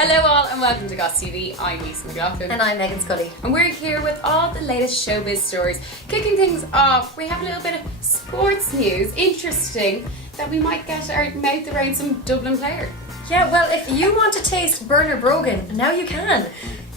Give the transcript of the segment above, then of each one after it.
Hello all and welcome to Goss TV. I'm Lisa McLaughlin. And I'm Megan Scully. And we're here with all the latest showbiz stories. Kicking things off, we have a little bit of sports news. Interesting that we might get our mouth around some Dublin player. Yeah, well, if you want to taste Bernard Brogan, now you can.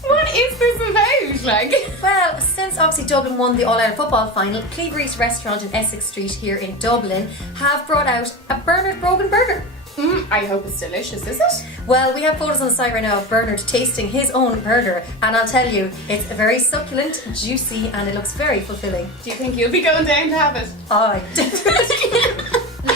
What is this about? Well, since obviously Dublin won the All-Ireland football final, Cleavery's restaurant in Essex Street here in Dublin have brought out a Bernard Brogan burger. I hope it's delicious, is it? Well, we have photos on the site right now of Bernard tasting his own burger, and I'll tell you, it's very succulent, juicy, and it looks very fulfilling. Do you think you'll be going down to have it? Oh, definitely.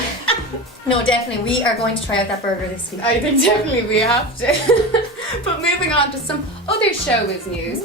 No, definitely. We are going to try out that burger this week. I think definitely we have to. But moving on to some other showbiz news,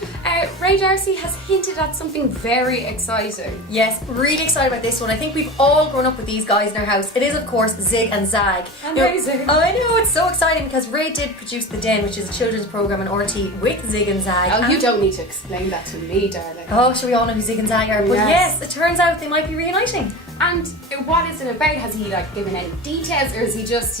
Ray D'Arcy has hinted at something very exciting. Yes, really excited about this one. I think we've all grown up with these guys in our house. It is, of course, Zig and Zag. Amazing. I know, it's so exciting because Ray did produce The Den, which is a children's programme on RT with Zig and Zag. Oh, you don't need to explain that to me, darling. Oh, sure, we all know who Zig and Zag are. But yes, it turns out they might be reuniting. And what is it about? Has he given any details, or is he just,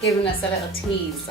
giving us a little tease?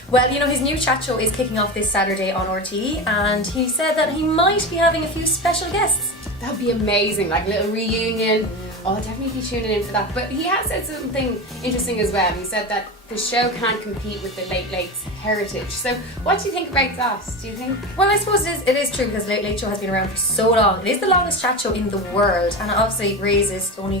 Well, his new chat show is kicking off this Saturday on RT, and he said that he might be having a few special guests. That'd be amazing, a little reunion. I'll definitely be tuning in for that. But he has said something interesting as well. He said that the show can't compete with the Late Late's heritage. So what do you think about that? Do you think? Well, I suppose it is true because Late Late Show has been around for so long. It is the longest chat show in the world, and obviously Ray's is only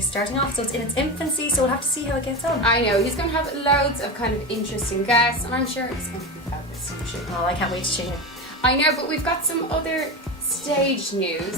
starting off, so it's in its infancy, so we'll have to see how it gets on. I know, he's going to have loads of kind of interesting guests, and I'm sure it's going to be fabulous. Oh, I can't wait to tune in. I know, but we've got some other stage news.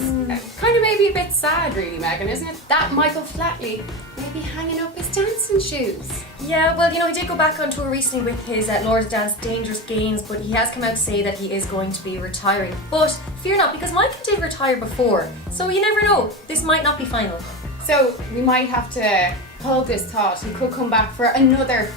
Kind of maybe a bit sad, really, Megan, isn't it? That Michael Flatley may be hanging up his dancing shoes. Yeah, well, he did go back on tour recently with his Lord of Dance Dangerous Games, but he has come out to say that he is going to be retiring. But fear not, because Michael did retire before, so you never know. This might not be final. So we might have to hold this thought. He could come back for another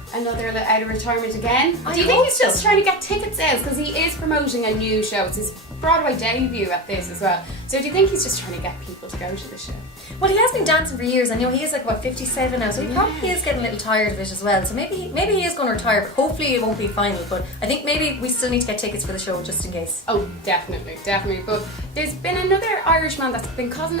out of retirement again. Do you think he's just trying to get ticket sales? Because he is promoting a new show. It's his Broadway debut at this as well. So do you think he's just trying to get people to go to the show? Well, he has been dancing for years, and he is 57 now, so he probably is getting a little tired of it as well. So maybe he is going to retire, but hopefully it won't be final. But I think maybe we still need to get tickets for the show just in case. Oh, definitely. But there's been another Irishman that's been causing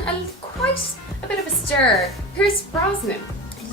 quite a bit of a stir. Pierce Brosnan.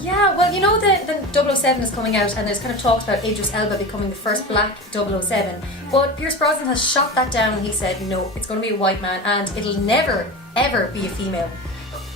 Yeah, well, the 007 is coming out, and there's kind of talks about Idris Elba becoming the first black 007. But Pierce Brosnan has shot that down, and he said, no, it's going to be a white man, and it'll never, ever be a female.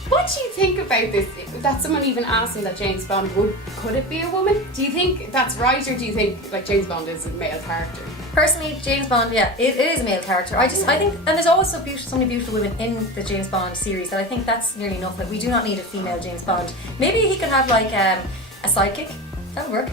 What do you think about this? That someone even asked him that James Bond could it be a woman? Do you think that's right, or do you think James Bond is a male character? Personally, James Bond, yeah, it is a male character. I think, and there's always so many beautiful women in the James Bond series that I think that's nearly enough. We do not need a female James Bond. Maybe he could have a sidekick. That would work.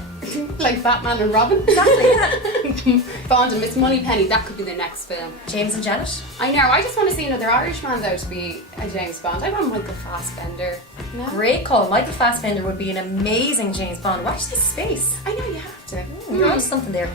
Like Batman and Robin? Exactly, yeah. Bond and Miss Moneypenny, that could be the next film. James and Janet. I know, I just want to see another Irishman though to be a James Bond. I want Michael Fassbender. No? Great call. Michael Fassbender would be an amazing James Bond. Watch this space. I know, you have to. You're onto something there.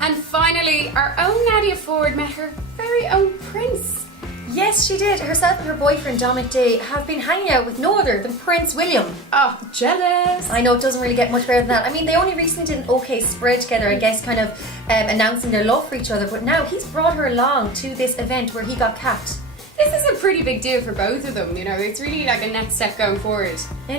And finally, our own Nadia Ford met her very own prince. Yes, she did. Herself and her boyfriend Dominic Day have been hanging out with no other than Prince William. Oh, jealous. I know, it doesn't really get much better than that. I mean, they only recently did an OK spread together, I guess, kind of announcing their love for each other, but now he's brought her along to this event where he got capped. This is a pretty big deal for both of them, it's really a next step going forward. I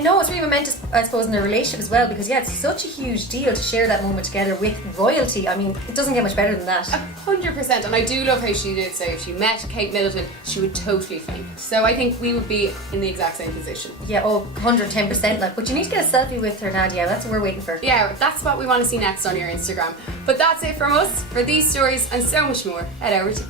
know, it's really momentous, I suppose, in their relationship as well, because it's such a huge deal to share that moment together with royalty. I mean, it doesn't get much better than that. 100%, and I do love how she did say if she met Kate Middleton, she would totally faint. So I think we would be in the exact same position. Yeah, 110%, but you need to get a selfie with her, Nadia. That's what we're waiting for. Yeah, that's what we want to see next on your Instagram. But that's it from us. For these stories and so much more, head over to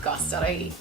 goss.ie.